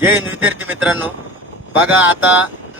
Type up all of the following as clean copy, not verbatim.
जय हिंद विद्यार्थी मित्रांनो, बघा आता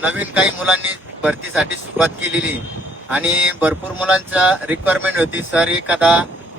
नवीन काही मुलांनी भरतीसाठी सुरुवात केलेली आणि भरपूर मुलांचा रिक्वायरमेंट होती, सर एखादा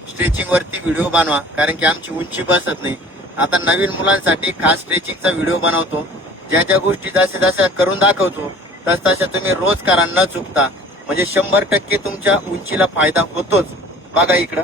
स्ट्रेचिंग वरती व्हिडिओ बनवा, कारण की आमची उंची बसत नाही. आता नवीन मुलांसाठी खास स्ट्रेचिंगचा व्हिडिओ बनवतो, ज्या ज्या गोष्टी जशा जशा करून दाखवतो तशा तुम्ही रोज करा न चुकता, म्हणजे 100% तुमच्या उंचीला फायदा होतोच. बघा इकडं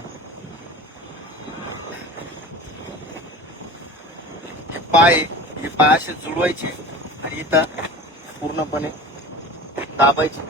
हे पाय असे जुळवायचे आणि इथं पूर्णपणे दाबायचे.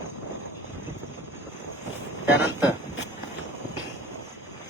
त्यानंतर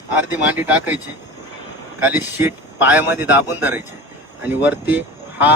अर्धी मांडी टाकायची, खाली शीट पायामध्ये दाबून धरायची आणि वरती हा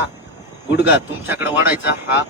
गुडघा तुमच्याकडे वाढायचा, हा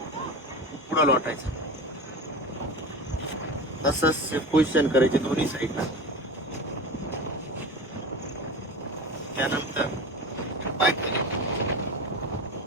पुढं लोटायचा. तसंच पोझिशन करायची दोन्ही साईडला. त्यानंतर पाय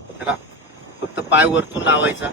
त्याला फक्त पाय वरतून लावायचा,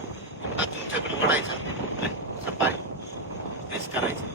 हा तुमच्याकडे वळायचा आणि असा पाय प्रेस करायचा.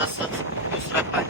तसंच दुसरा पाय,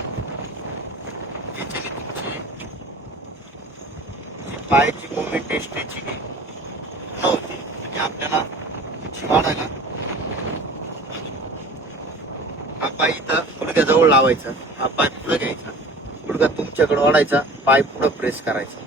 याच्याने तुमची पायाची मुवमेंट स्ट्रेचिंग नव्हती आणि आपल्याला उंची वाढायला हा पाय इथं गुडघ्याजवळ लावायचा, हा पाय पुढे घ्यायचा, गुडघा तुमच्याकडे वाढायचा, पाय पुढे प्रेस करायचा.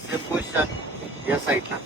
सेम पोझिशन या साईडला.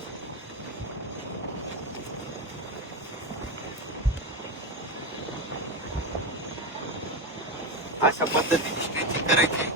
अशा पद्धतीने स्ट्रेचिंग करायची.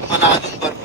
तुम्हाला अजून भरपूर